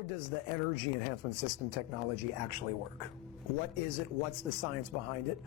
how does the energy enhancement system technology actually work? What is it? What's the science behind it?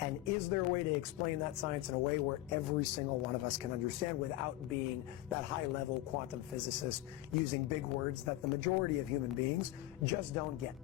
And is there a way to explain that science in a way where every single one of us can understand without being that high-level quantum physicist using big words that the majority of human beings just don't get?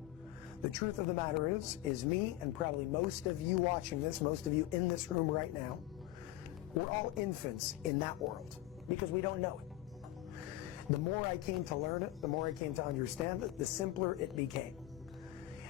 The truth of the matter is me and probably most of you watching this, most of you in this room right now, we're all infants in that world because we don't know it. The more I came to learn it, the more I came to understand it, the simpler it became.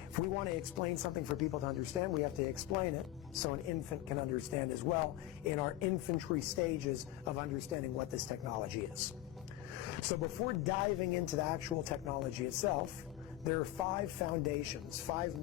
If we want to explain something for people to understand, we have to explain it so an infant can understand as well in our infantry stages of understanding what this technology is. So before diving into the actual technology itself, there are five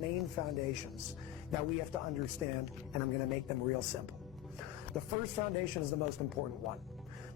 main foundations that we have to understand, and I'm going to make them real simple. The first foundation is the most important one.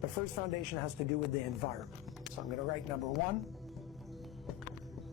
The first foundation has to do with the environment. So I'm going to write number one,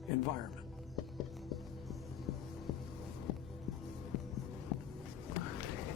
environment.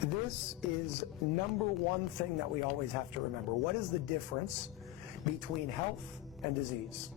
This is number one thing that we always have to remember. What is the difference between health and disease?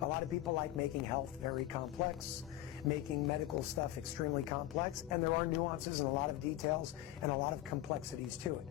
A lot of people like making health very complex, making medical stuff extremely complex, and there are nuances and a lot of details and a lot of complexities to it.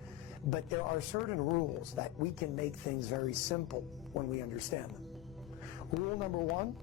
But there are certain rules that we can make things very simple when we understand them. Rule number one,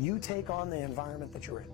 you take on the environment that you're in.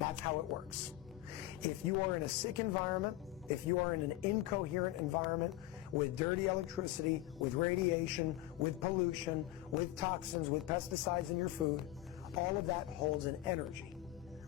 That's how it works. If you are in a sick environment, if you are in an incoherent environment with dirty electricity, with radiation, with pollution, with toxins, with pesticides in your food, all of that holds an energy.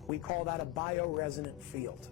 We call that a bioresonant field.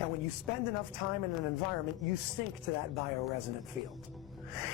And when you spend enough time in an environment, you sink to that bioresonant field.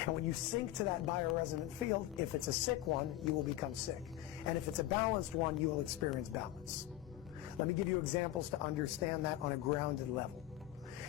And when you sink to that bioresonant field, if it's a sick one, you will become sick. And if it's a balanced one, you will experience balance. Let me give you examples to understand that on a grounded level.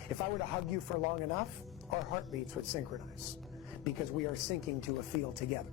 If I were to hug you for long enough, our heartbeats would synchronize because we are syncing to a field together.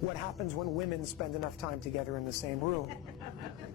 What happens when women spend enough time together in the same room?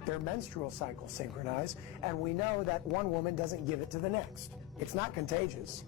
Their menstrual cycles synchronize, and we know that one woman doesn't give it to the next. It's not contagious.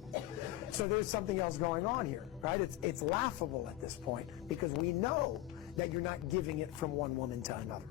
So there's something else going on here, right? It's laughable at this point because we know that you're not giving it from one woman to another.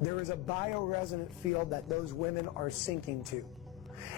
There is a bioresonant field that those women are syncing to.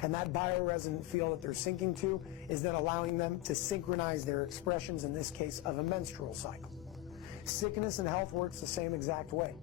And that bioresonant field that they're syncing to is then allowing them to synchronize their expressions, in this case, of a menstrual cycle. Sickness and health works the same exact way.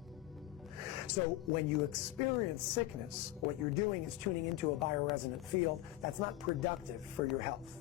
So when you experience sickness, what you're doing is tuning into a bioresonant field that's not productive for your health.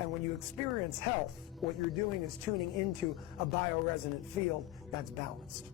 And when you experience health, what you're doing is tuning into a bioresonant field that's balanced.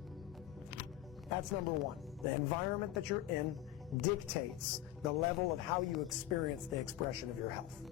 That's number one. The environment that you're in dictates the level of how you experience the expression of your health.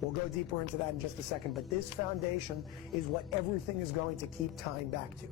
We'll go deeper into that in just a second, but this foundation is what everything is going to keep tying back to.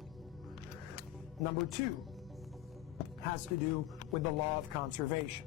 Number two has to do with the law of conservation.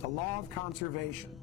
The law of conservation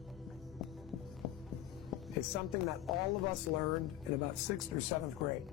is something that all of us learned in about 6th or 7th grade.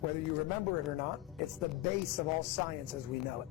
Whether you remember it or not, it's the base of all science as we know it.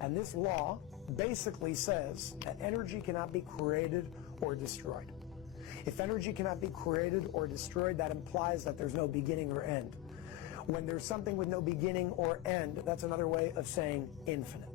And this law basically says that energy cannot be created or destroyed. If energy cannot be created or destroyed, that implies that there's no beginning or end. When there's something with no beginning or end, that's another way of saying infinite.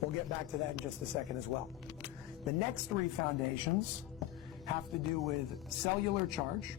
We'll get back to that in just a second as well. The next three foundations have to do with cellular charge,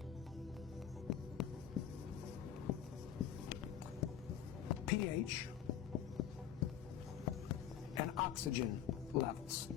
pH, and oxygen levels.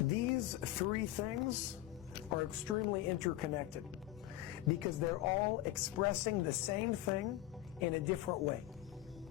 These three things are extremely interconnected because they're all expressing the same thing in a different way.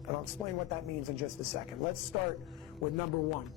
And I'll explain what that means in just a second. Let's start with number one,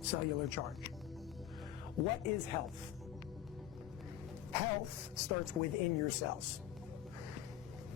cellular charge. What is health? Health starts within your cells.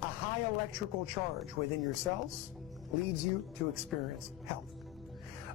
A high electrical charge within your cells leads you to experience health.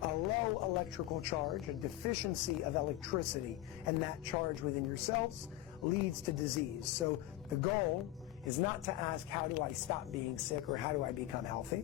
A low electrical charge, a deficiency of electricity, and that charge within your cells leads to disease. So the goal is not to ask, how do I stop being sick or how do I become healthy?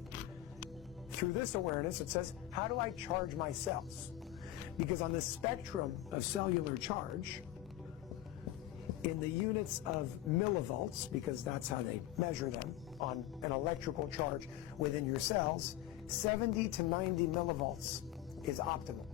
Through this awareness, it says, how do I charge my cells? Because on the spectrum of cellular charge, in the units of millivolts, because that's how they measure them, on an electrical charge within your cells, 70 to 90 millivolts is optimal.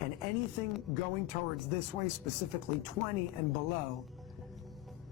And anything going towards this way, specifically 20 and below,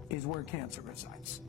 is where cancer resides.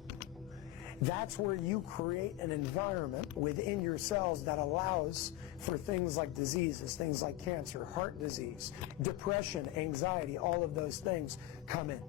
That's where you create an environment within your cells that allows for things like diseases, things like cancer, heart disease, depression, anxiety, all of those things come in.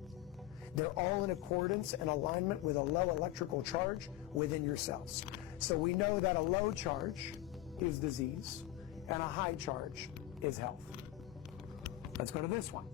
They're all in accordance and alignment with a low electrical charge within your cells. So we know that a low charge is disease and a high charge is health. Let's go to this one.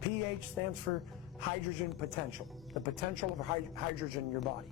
pH stands for hydrogen potential, the potential of hydrogen in your body.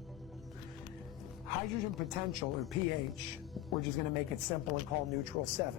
Hydrogen potential, or pH, we're just going to make it simple and call neutral 7.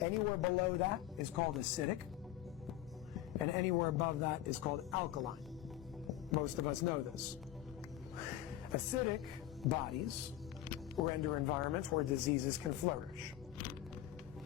Anywhere below that is called acidic, and anywhere above that is called alkaline. Most of us know this. Acidic bodies render environments where diseases can flourish.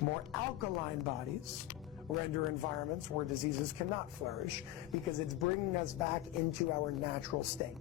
More alkaline bodies render environments where diseases cannot flourish because it's bringing us back into our natural state.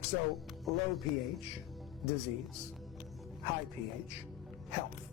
So low pH, disease. High pH, health.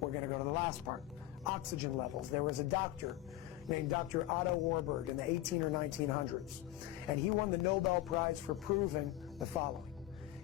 We're going to go to the last part, oxygen levels. There was a doctor named Dr. Otto Warburg in the 18 or 1900s, and he won the Nobel Prize for proving the following.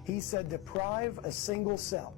He said, deprive a single cell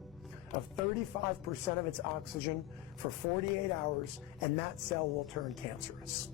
of 35% of its oxygen for 48 hours, and that cell will turn cancerous.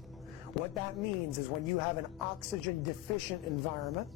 What that means is when you have an oxygen deficient environment,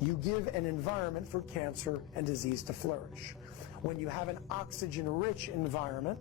you give an environment for cancer and disease to flourish. When you have an oxygen-rich environment,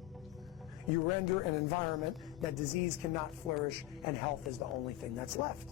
you render an environment that disease cannot flourish and health is the only thing that's left.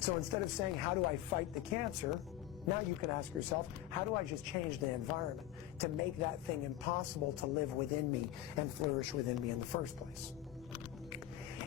So instead of saying, how do I fight the cancer? Now you can ask yourself, how do I just change the environment to make that thing impossible to live within me and flourish within me in the first place?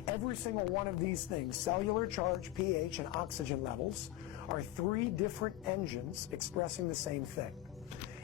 Every single one of these things, cellular charge, pH, and oxygen levels, are 3 different engines expressing the same thing.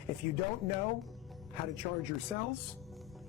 If you don't know how to charge your cells,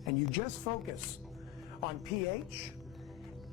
and you just focus on pH,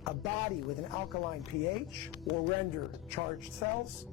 a body with an alkaline pH will render charged cells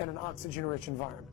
in an oxygen-rich environment.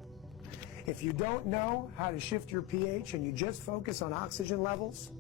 If you don't know how to shift your pH and you just focus on oxygen levels,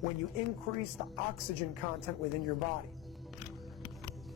when you increase the oxygen content within your body,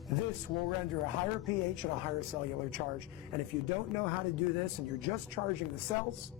this will render a higher pH and a higher cellular charge. And if you don't know how to do this and you're just charging the cells,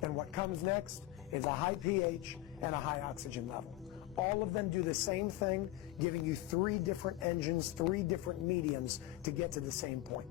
then what comes next is a high pH and a high oxygen level. All of them do the same thing, giving you 3 different engines, 3 different mediums to get to the same point.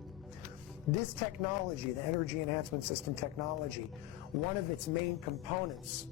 This technology, the energy enhancement system technology, one of its main components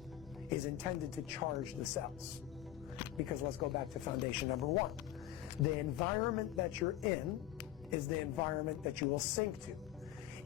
is intended to charge the cells. Because let's go back to foundation number 1. The environment that you're in is the environment that you will sync to.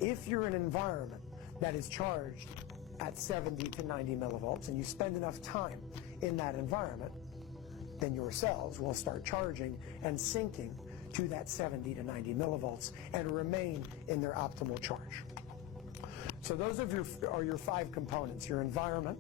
If you're in an environment that is charged at 70 to 90 millivolts and you spend enough time in that environment, then your cells will start charging and syncing to that 70 to 90 millivolts and remain in their optimal charge. So those are your 5 components: your environment,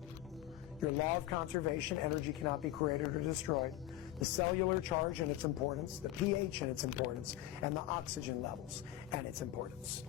your law of conservation, energy cannot be created or destroyed, the cellular charge and its importance, the pH and its importance, and the oxygen levels and its importance.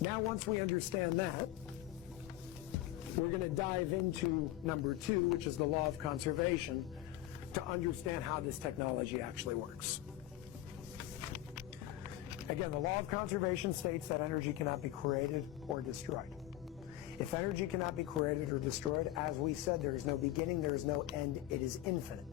Now once we understand that, we're going to dive into number 2, which is the law of conservation, to understand how this technology actually works. Again, the law of conservation states that energy cannot be created or destroyed. If energy cannot be created or destroyed, as we said, there is no beginning, there is no end, it is infinite.